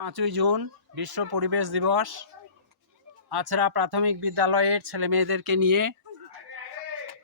5ই June বিশ্ব পরিবেশ দিবস। আছড়া প্রাথমিক বিদ্যালয়ের ছেলেমেয়েদেরকে নিয়ে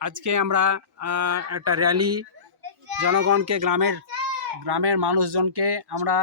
আজকে আমরা একটা র্যালি, জনগণকে গ্রামের মানুষজনকে আমরা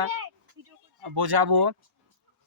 বোঝাবো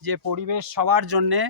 যে পরিবেশ সবার জন্যে,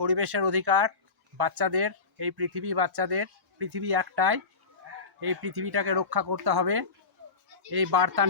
পরিবেশের অধিকার বাচ্চাদের, এই বাচ্চাদের পৃথিবী একটাই, এই পৃথিবীটাকে রক্ষা করতে হবে। এই বার্তা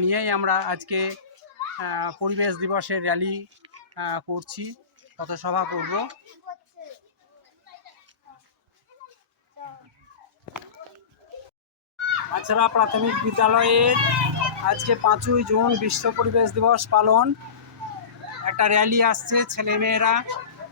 নিয়েই আমরা আজকে পরিবেশ দিবসের র্যালি করছি, পথসভা করব। আছড়া প্রাথমিক বিদ্যালয়ের আজকে 5ই জুন বিশ্ব পরিবেশ দিবস পালন। একটা র্যালি আসছে, ছেলেমেয়েরা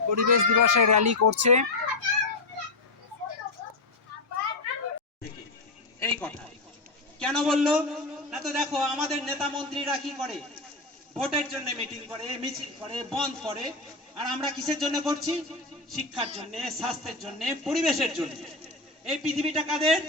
পরিবেশ দিবসের র্যালি করছে। এই কথা কেন বললো না? তো দেখো আমাদের নেতা মন্ত্রীরা কি করে, ভোটের জন্য মিটিং করে, মিছিল করে, বন্ধ করে। আর আমরা কিসের জন্য করছি? শিক্ষার জন্য, স্বাস্থ্যের জন্য, পরিবেশের জন্য। এই পৃথিবীটা কাদের?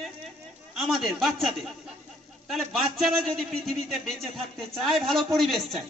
আমাদের, বাচ্চাদের। তাহলে বাচ্চারা যদি পৃথিবীতে বেঁচে থাকতে চায়, ভালো পরিবেশ চায়,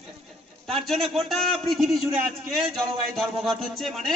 তার জন্য গোটা পৃথিবী জুড়ে আজকে জলবায়ু ধর্মঘট হচ্ছে। মানে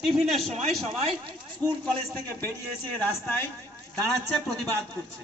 টিফিনের সময় সবাই স্কুল কলেজ থেকে বেরিয়ে এসে রাস্তায় দাঁড়াচ্ছে, প্রতিবাদ করছে।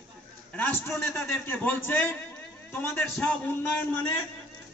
রাষ্ট্র নেতাদেরকে বলছে তোমাদের সব উন্নয়ন মানে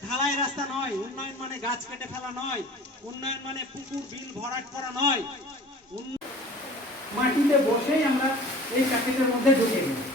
ঢালাই রাস্তা নয়, উন্নয়ন মানে গাছ কেটে ফেলা নয়, উন্নয়ন মানে পুকুর বিল ভরাট করা নয়। মাটিতে বসেই আমরা এই প্যাকেটের মধ্যে ঢুকে গেলাম।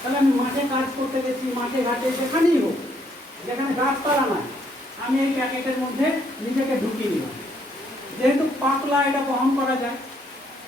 তাহলে আমি মাঠে কাজ করতে গেছি, মাঠে ঘাটে, যেখানেই হোক, যেখানে গাছপালা নাই, আমি এই প্যাকেটের মধ্যে নিজেকে ঢুকিয়ে নিলাম। যেহেতু পাতলা, এটা বহন করা যায়,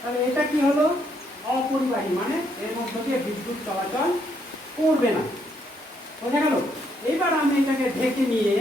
তাহলে এটা কি হলো? অপরিবাহী, মানে এর মধ্যে দিয়ে বিদ্যুৎ চলাচল করবে না। বোঝা গেল? এইবার আমি এটাকে ঢেকে নিয়ে,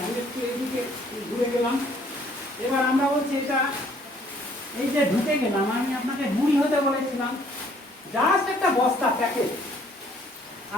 আমি একটু এদিকে ঘুরে গেলাম। এবার আমরা বলছি এটা, এই যে ঢুকে গেলাম, আমি আপনাকে মুড়ি হতে বলেছিলাম, জাস্ট একটা বস্তা প্যাকেট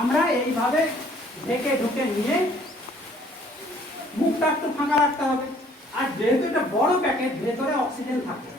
আমরা এইভাবে ঢুকে নিয়ে মুখটা একটু ফাঁকা রাখতে হবে। আর যেহেতু এটা বড় প্যাকেট, ভেতরে অক্সিজেন থাকে।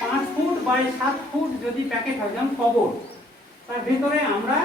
5 ফুট বাই 7 ফুট যদি প্যাকেট হয়, যেমন কবর, তার ভেতরে আমরা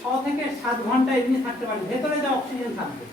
6 থেকে 7 ঘন্টা এমনি থাকতে পারি, ভেতরে যা অক্সিজেন থাকবে।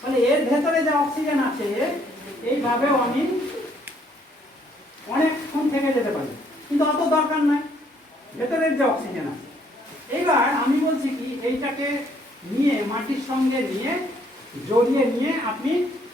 তাহলে এর ভেতরে যা অক্সিজেন আছে, এইভাবেও আমি অনেকক্ষণ থেকে যেতে পারি, কিন্তু অত দরকার নাই, ভেতরের যে অক্সিজেন আছে। এইবার আমি বলছি কি, এইটাকে নিয়ে মাটির সঙ্গে নিয়ে জড়িয়ে নিয়ে আপনি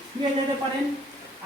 শুয়ে যেতে পারেন।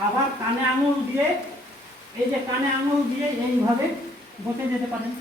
আবার কানে আঙুল দিয়ে, এই যে কানে আঙুল দিয়ে এইভাবে বসে যেতে পারেন।